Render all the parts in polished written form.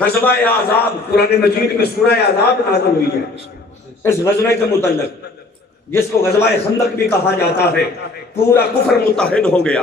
غزوہ احزاب قرآن مجید میں سورہ احزاب نازل ہوئی ہے اس غزوے کے متعلق، جس کو غزوہ خندق بھی کہا جاتا ہے۔ پورا کفر متحد ہو گیا،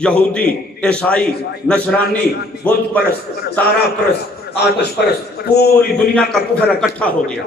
یہودی، عیسائی، نصرانی، بت پرست، تارا پرست، آتش پرست، پوری دنیا کا کفر اکٹھا ہو گیا،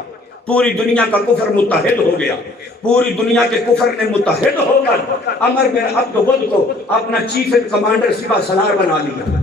پوری دنیا کا کفر متحد ہو گیا۔ پوری دنیا کے کفر نے متحد ہو کر عمر بن عبد ود کو اپنا چیف کمانڈر سپہ سالار بنا لیا۔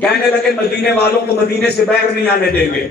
کہنے لگے مدینے والوں کو مدینے سے باہر نہیں آنے دیں گے،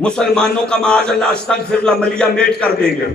مسلمانوں کا معاذ اللہ استغفر اللہ ملیہ میٹ کر دیں گے،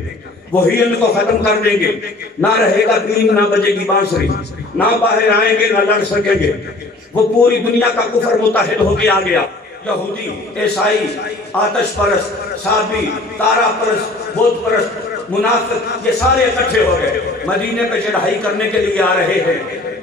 وحیل کو ختم کر دیں گے، نہ رہے گا دین، نہ بجے گی بانسری، نہ باہر آئیں گے، نہ لڑ سکیں گے۔ وہ پوری دنیا کا کفر متحد ہو کے آ گیا، یہودی، عیسائی، آتش پرست، صابی، تارا پرست، بت پرست، منافق، یہ سارے اکٹھے ہو گئے، مدینے پہ چڑھائی کرنے کے لیے آ رہے ہیں۔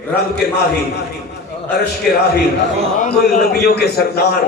رب کے ماہی، عرش کے راہی، کل نبیوں کے سردار،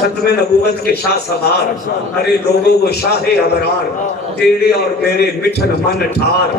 ختم نبوت کے شاہ سوار، ارے لوگوں وہ شاہ ابرار، تیرے اور میرے مٹھن من ٹھار۔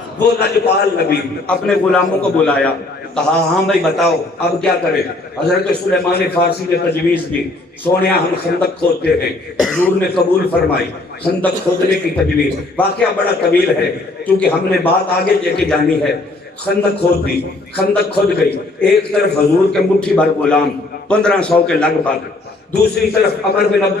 وہ لجپال نبی اپنے غلاموں کو بلایا، کہا ہاں بھائی بتاؤ اب کیا کریں۔ حضرت سلیمان فارسی نے تجویز دی، سونیا ہم خندق کھودتے ہیں۔ حضور نے قبول فرمائی خندق کھودنے کی تجویز۔ واقعہ بڑا طویل ہے کیونکہ ہم نے بات آگے لے کے جانی ہے۔ خندق کھود دی، خندق کھود گئی، ایک طرف حضور کے مٹھی بھر غلام 1500 کے لگ بھگ، دوسری طرف عمر بن عبد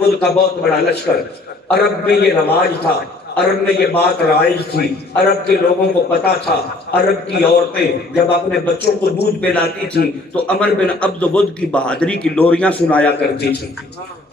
ود کا بہت بڑا لشکر۔ عرب میں یہ رواج تھا، عرب میں یہ بات رائج تھی، عرب کے لوگوں کو پتا تھا، عرب کی عورتیں جب اپنے بچوں کو دودھ پلاتی تھیں تو عمر بن عبد ود کی بہادری کی لوریاں سنایا کرتی تھیں۔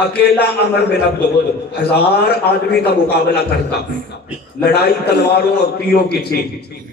اکیلا عمر بن عبد ود 1000 آدمی کا مقابلہ کرتا، لڑائی تلواروں اور تیروں کی تھی،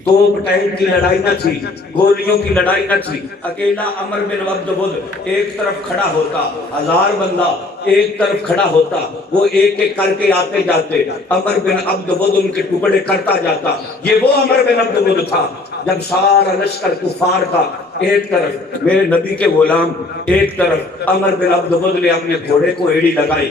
توپ ٹینک کی لڑائی نہ تھی، گولیوں کی لڑائی نہ تھی۔ اکیلا عمر بن عبد ود ایک طرف کھڑا ہوتا، 1000 بندہ ایک طرف کھڑا ہوتا، وہ ایک ایک کر کے آتے جاتے، عمر بن عبد ود ان کے ٹکڑے کرتا جاتا۔ یہ وہ عمر بن عبد ود تھا جب سارا لشکر کفار کا ایک طرف، میرے نبی کے غلام ایک طرف، عمر بن عبد ود نے اپنے گھوڑے کو ایڑی لگائی،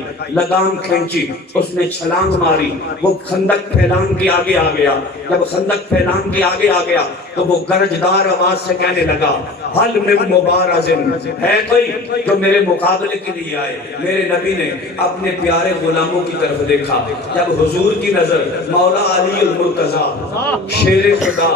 لگام کھینچی، اس نے چھلانگ ماری، وہ خندق پھیلان کے آگے آ گیا۔ جب خندق پھیلان کے آگے آ گیا تو وہ گرجدار آواز سے کہنے لگا حل من مبارزن، ہے کوئی جو میرے مقابلے کے لیے آئے۔ میرے نبی نے اپنے پیارے غلاموں کی طرف دیکھا، جب حضور کی نظر مولا علی المرتضی شیر خدا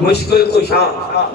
مشکل کشا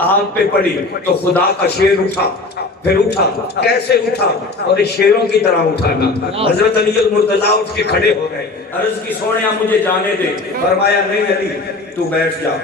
آپ پہ پڑی تو خدا کا شیر اٹھا، پھر اٹھا، کیسے اٹھا؟ اور شیروں کی طرح اٹھانا۔ حضرت علی المرتضی اٹھ کے کھڑے ہو گئے، عرض کی سونیا مجھے جانے دے۔ فرمایا نہیں علی تو بیٹھ جا۔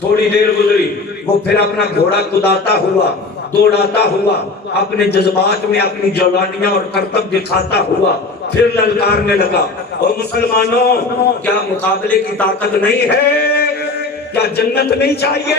تھوڑی دیر گزری، وہ پھر اپنا گھوڑا کداتا ہوا، دوڑاتا ہوا، اپنے جذبات میں اپنی جوانیاں اور کرتب دکھاتا ہوا، پھر للکارنے لگا اور مسلمانوں کیا مقابلے کی طاقت نہیں ہے؟ کیا جنت نہیں چاہیے؟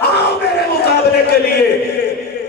آؤ میرے مقابلے کے لیے۔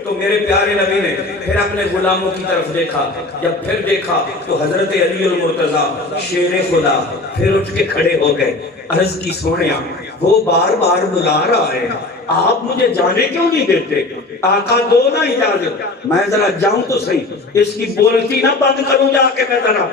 تو میرے پیارے نبی نے پھر اپنے غلاموں کی طرف دیکھا، جب پھر دیکھا تو حضرت علی المرتضی شیر خدا پھر اٹھ کے کھڑے ہو گئے۔ عرض کی سونیا وہ بار بار بلا رہا ہے، آپ مجھے جانے کیوں نہیں دیتے؟ آقا دو نا اجازت، میں ذرا جاؤں تو صحیح، اس کی بولتی نہ بند کروں جا کے میں ذرا،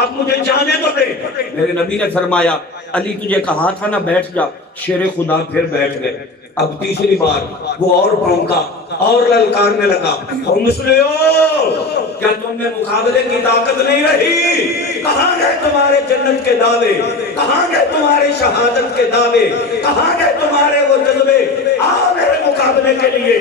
آپ مجھے جانے تو دیں۔ میرے نبی نے فرمایا علی تجھے کہا تھا نا بیٹھ جا۔ شیر خدا پھر بیٹھ گئے۔ اب تیسری بار وہ اور بھونکا اور للکارنے لگا، او مسلمو کیا تم میں مقابلے کی طاقت نہیں رہی؟ کہاں گئے تمہارے جنت کے دعوے؟ کہاں گئے تمہارے شہادت کے دعوے؟ کہاں گئے تمہارے وہ جذبے؟ آؤ میرے مقابلے کے لیے۔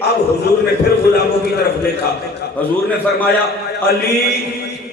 اب حضور نے پھر غلاموں کی طرف دیکھا، حضور نے فرمایا علی،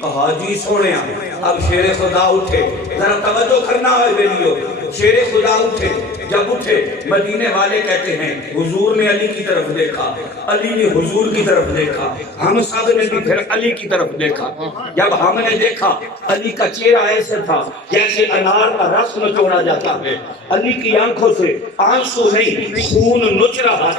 کہا جی سونیا۔ اب شیر خدا اٹھے، ذرا توجہ کرنا ہے بیلیو، شیر خدا اٹھے، جب اٹھے مدینے والے کہتے ہیں حضور نے علی کی طرف دیکھا، علی نے حضور کی طرف دیکھا، ہم سب نے بھی پھر علی کی طرف دیکھا۔ جب ہم نے دیکھا علی کا چہرہ ایسے تھا جیسے انار کا رس نچوڑا جاتا ہے، علی کی آنکھوں سے آنسو نہیں خون نچ رہا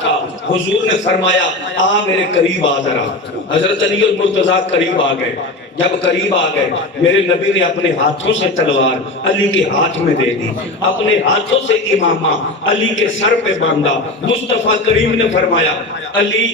تھا۔ حضور نے فرمایا آ میرے قریب آ ذرا۔ حضرت علی المرتضی قریب آ گئے۔ جب قریب آ گئے میرے نبی نے اپنے ہاتھوں سے تلوار علی کے ہاتھ میں دے دی، اپنے ہاتھوں سے امامہ علی کے سر پہ باندھا۔ مصطفیٰ کریم نے فرمایا علی،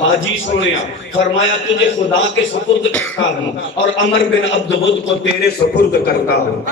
حاجی سونیا، فرمایا تجھے خدا کے سپرد کرتا ہوں اور عمر بن عبد ود کو تیرے سپرد کرتا ہوں۔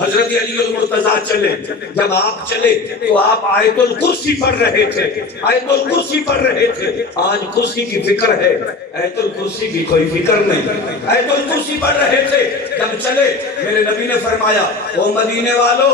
حضرت علی المرتضیٰ چلے، جب آپ چلے تو آپ آیت الکرسی پڑھ رہے تھے، آیت الکرسی پڑھ رہے تھے۔ آج کرسی کی فکر ہے، آیت الکرسی کی کوئی فکر نہیں، آیت الکرسی پڑھ رہے تھے۔ جب چلے میرے نبی نے فرمایا او مدینے والو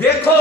دیکھو،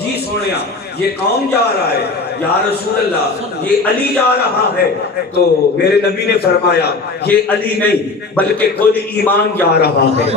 جی سونیا یہ کون جا رہا ہے؟ یا رسول اللہ یہ علی جا رہا ہے۔ تو میرے نبی نے فرمایا یہ علی نہیں بلکہ کل ایمان جا رہا ہے۔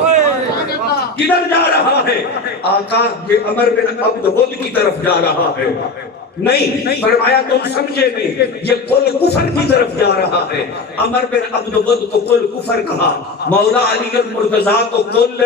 کدھر جا رہا ہے؟ آقا یہ عمر بن عبد ود کی طرف جا رہا ہے۔ نہیں، فرمایا تم سمجھے نہیں، یہ کل کفر کی طرف جا رہا ہے۔ عمر بن عبد ود کو کل کفر کہا، مولا علی المرتضیٰ کو کل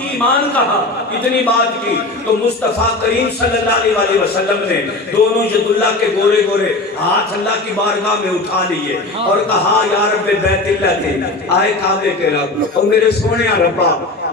ایمان کہا۔ اتنی بات کی تو مصطفیٰ کریم صلی اللہ علیہ وسلم نے دونوں ید اللہ کے گورے گورے ہاتھ اللہ کی بارگاہ میں اٹھا لیے اور کہا یا رب بیت اللہ کے، آئے کعبے کے رب، اور میرے سونے ربا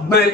میں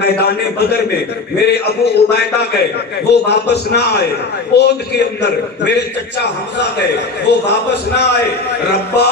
میدان بدر میں میرے ابو عبیدہ گئے وہ واپس نہ آئے، اود کے اندر میرے چچا حمزہ گئے وہ واپس نہ آئے، ربا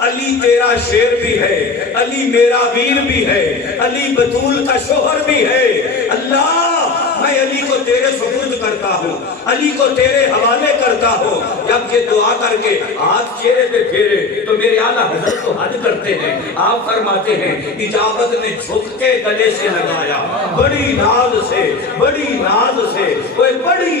علی تیرا شیر بھی ہے، علی میرا ویر بھی ہے، علی بطول کا شوہر بھی ہے۔ اللہ میں علی کو تیرے سپرد کرتا ہوں، علی کو تیرے حوالے کرتا ہوں۔ جب یہ دعا کر کے ہاتھ چہرے پہ پھیرے تو میرے اعلیٰ حضرت کو حج کرتے ہیں، آپ فرماتے ہیں اجابت نے جھک کے گلے سے لگایا، بڑی ناز سے، بڑی ناز سے، کوئی بڑی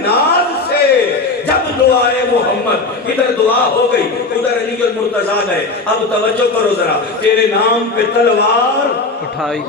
ناز سے۔ جب دعائے محمد، ادھر دعا ہو گئی ادھر علی المرتضیٰ گئے۔ اب توجہ کرو ذرا، تیرے نام پہ تلوار اٹھائی،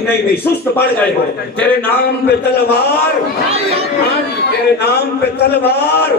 نہیں سست پڑ گئے ہو، تیرے نام پہ تلوار، ہاں جی تیرے نام پہ تلوار،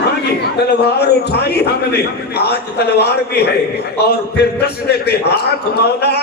ہاں جی تلوار اٹھائی ہم نے، آج تلوار بھی ہے اور پھر دستے پہ ہاتھ مولا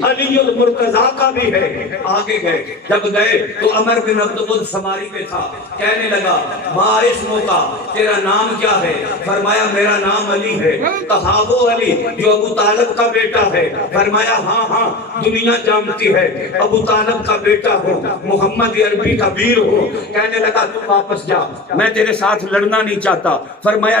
علی المرتضیٰ کا بھی ہے۔ آگے گئے، جب گئے تو عمر بن عبد ود سواری پہ تھا، کہنے لگا ما اسمو کا، تیرا نام کیا ہے؟ فرمایا میرا نام علی ہے۔ کہا وہ علی جو ابو طالب کا بیٹا ہے؟ فرمایا ہاں ہاں دنیا جانتی ہے، ابو طالب کا بیٹا ہو، محمد عربی کا ویر ہو۔ کہنے لگا تو واپس جا، میں تیرے ساتھ لڑنا نہیں چاہتا۔ فرمایا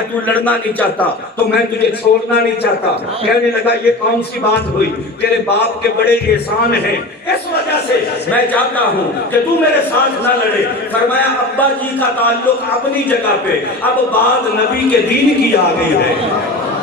تو لڑنا نہیں چاہتا تو میں تجھے چھوڑنا نہیں چاہتا۔ کہنے لگا یہ کون سی بات ہوئی، تیرے باپ کے بڑے احسان ہیں، اس وجہ سے میں چاہتا ہوں کہ تو میرے ساتھ نہ لڑے۔ فرمایا ابا جی کا تعلق اپنی جگہ پہ، اب بات نبی کے دین کی آ گئی ہے،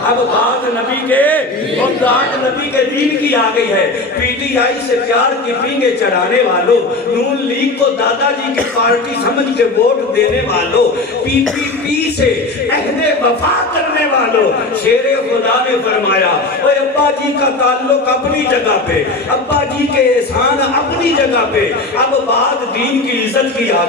اب بات نبی کے دین کی آ گئی ہے۔ پی ٹی آئی سے پیار کی پینگے چڑھانے والوں، نون لیگ کو دادا جی کے پارٹی سمجھ کے ووٹ دینے والوں، پی پی پی سے عہد وفا کرنے والوں، شیر خدا نے فرمایا اوے ابا جی کا تعلق اپنی جگہ پہ، ابا جی کے احسان اپنی جگہ پہ، اب بات دین کی عزت کی آ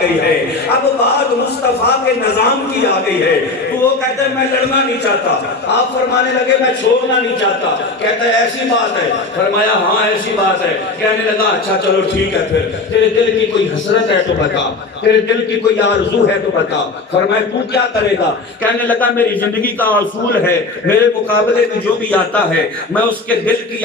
گئی ہے، اب بات مصطفیٰ کے نظام کی آ گئی ہے۔ تو وہ کہتا ہے میں لڑنا نہیں چاہتا، آپ فرمانے لگے میں چھوڑنا نہیں چاہتا، کہتا ہے ایسی بات ہے؟ فرمایا ہاں ایسی بات ہے۔ کہنے لگا اچھا چلو ٹھیک ہے، پھر تیرے دل کی کوئی حسرت ہے تو بتا، تیرے دل کی کوئی آرزو ہے تو بتا۔ فرمایا تو کیا کرے گا؟ کہنے لگا میری زندگی کا اصول ہے، میرے مقابلے میں جو بھی آتا ہے میں اس کے دل کی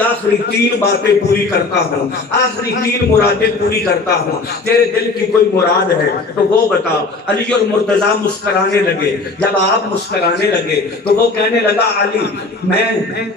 آخری 3 باتیں پوری کرتا ہوں، آخری 3 مرادیں پوری کرتا ہوں۔ تیرے دل کی کوئی مراد ہے تو وہ بتا۔ علی المرتضیٰ مسکرانے لگے، جب آپ مسکرانے لگے تو وہ کہنے لگا علی میں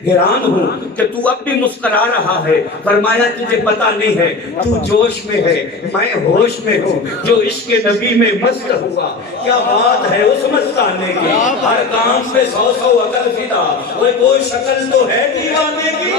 حیران ہوں کہ تو اب بھی مسکرا رہا ہے۔ فرمایا تجھے پتا نہیں ہے، تو جوش میں ہے، میں ہوش میں ہوں، جو عشق نبی میں مست ہوا۔ کیا بات ہے اس مستانے کی، ہر کام پہ 100 عقل فدا، وہ شکل تو ہے دیوانے کی،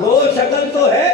وہ شکل تو ہے،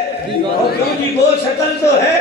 وہ شکل تو ہے،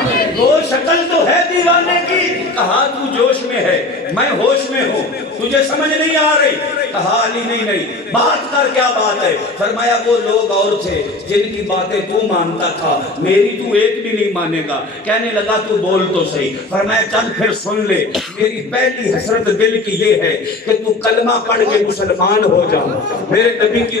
وہ شکل تو ہے دیوانے کی۔ کہا تو جوش میں ہے، میں ہوش میں ہوں، تجھے سمجھ نہیں آ رہی؟ کہا علی نہیں بات کر، کیا بات ہے؟ فرمایا وہ لوگ اور تھے جن کی باتیں تو مانتا تھا، میری تو ایک بھی نہیں مانے گا۔ کہنے لگا تو بول تو صحیح۔ فرمایا چل پھر سن لے، میری پہلی حسرت دل کی یہ ہے کہ تو کلمہ پڑھ کے مسلمان ہو جا، میرے نبی کی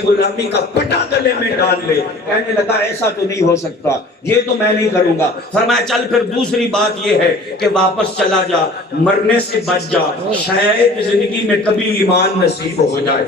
غلامی کا پٹا گلے میں ڈال لے۔ کہنے لگا ایسا تو نہیں ہو سکتا، یہ تو میں نہیں کروں گا۔ فرمایا چل پھر دوسری بات یہ ہے کہ واپس چلا جا، مرنے سے بچ جا، شاید زندگی میں کبھی ایمان نصیب ہو جائے۔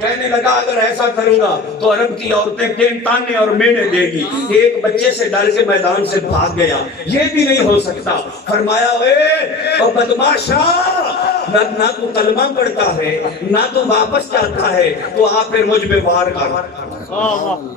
کہنے لگا اگر ایسا کروں گا تو عرب کی عورتیں تین تانے اور میڑے دے گی۔ ایک بچے سے ڈر کے میدان سے بھاگ گیا، یہ بھی نہیں ہو سکتا۔ فرمایا اے او بدماشا، نہ تو کلمہ پڑھتا ہے نہ تو واپس جاتا ہے، تو آپ پھر مجھ پہ وار کر،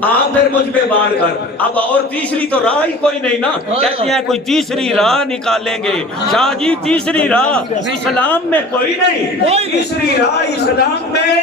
آپ پھر مجھ پہ وار کر۔ اب اور تیسری تو راہ ہی کوئی نہیں نا، کہتے ہیں کوئی تیسری راہ نکالیں گے، شاہ جی تیسری راہ اسلام میں کوئی نہیں، تیسری راہ اسلام میں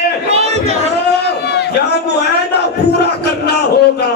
یا معاہدہ پورا کرنا ہوگا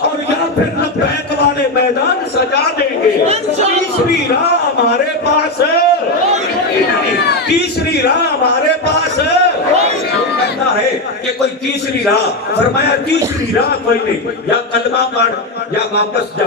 اور یا پھر لبیک والے میدان سجا دیں گے۔ تیسری راہ ہمارے پاس تیسری راہ ہمارے پاس کہتا ہے کہ کوئی تیسری راہ، فرمایا تیسری راہ کوئی نہیں، یا کلمہ پڑھ یا واپس جا،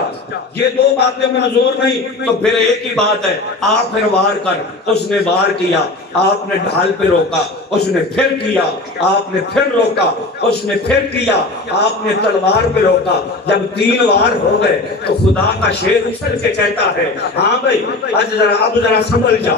یہ دو باتیں منظور نہیں تو پھر ایک ہی بات ہے، آپ پھر وار کر۔ اس نے وار کیا، آپ نے ڈھال پہ روکا، اس نے پھر کیا، آپ نے پھر روکا، اس نے پھر کیا، آپ نے تلوار پہ روکا۔ جب 3 وار ہو گئے تو خدا کا شیر اچھل کے کہتا ہے ہاں بھائی اب ذرا سنبھل جا،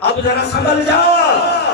اب ذرا سنبھل جا،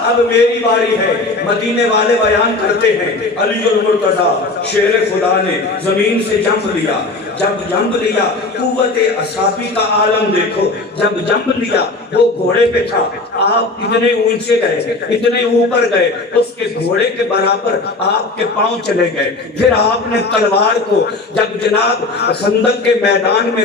اب میری باری ہے۔ مدینے والے بیان کرتے ہیں علی المرتضیٰ شیر خدا نے زمین سے جنب لیا، جب جنب لیا قوت اصحابی کا عالم دیکھو، جب جنب لیا وہ گھوڑے پہ تھا، آپ اتنے اونچے گئے، اتنے اوپر گئے، اس کے گھوڑے کے برابر آپ کے پاؤں چلے گئے۔ پھر آپ نے تلوار کو جب جناب خندق کے میدان میں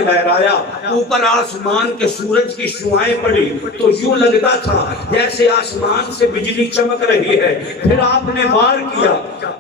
لہرایا، اوپر آسمان کے سورج کی شعائیں پڑی تو یوں لگتا تھا جیسے آسمان سے بجلی چمک رہی ہے۔ پھر آپ نے وار کیا،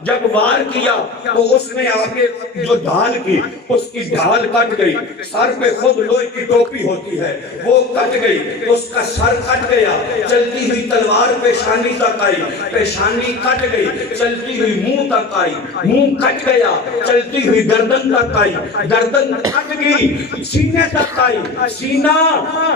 جب وار کیا تو اس نے آگے جو ڈھال کی، اس کی ڈھال کٹ گئی، سر پہ خود لوہے کی ٹوپی ہوتی ہے وہ کٹ گئی، اس کا سر کٹ گیا، چلتی ہوئی تلوار پیشانی تک آئی، پیشانی کٹ گئی، چلتی ہوئی منہ تک آئی، منہ کٹ گیا، چلتی ہوئی گردن تک آئی، گردن کٹ گئی، سینے تک آئی، سینہ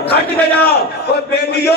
کٹ گیا۔ اور بیلیو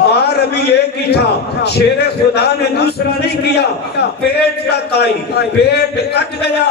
مار ابھی ایک ہی تھا، شیر خدا نے دوسرا نہیں کیا، پیٹ تک آئی، پیٹ کٹ گیا،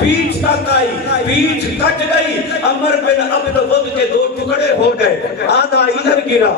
پیٹھ تک آئی، پیٹھ کٹ گئی۔ عمر بن عبد ود کے 2 ٹکڑے ہو گئے، آدھا ادھر گرا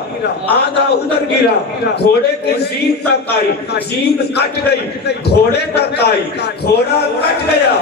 آدھا ادھر گرا، گھوڑے کی زین تک آئی، زین کٹ گئی، گھوڑے تک آئی، گھوڑا کٹ گیا،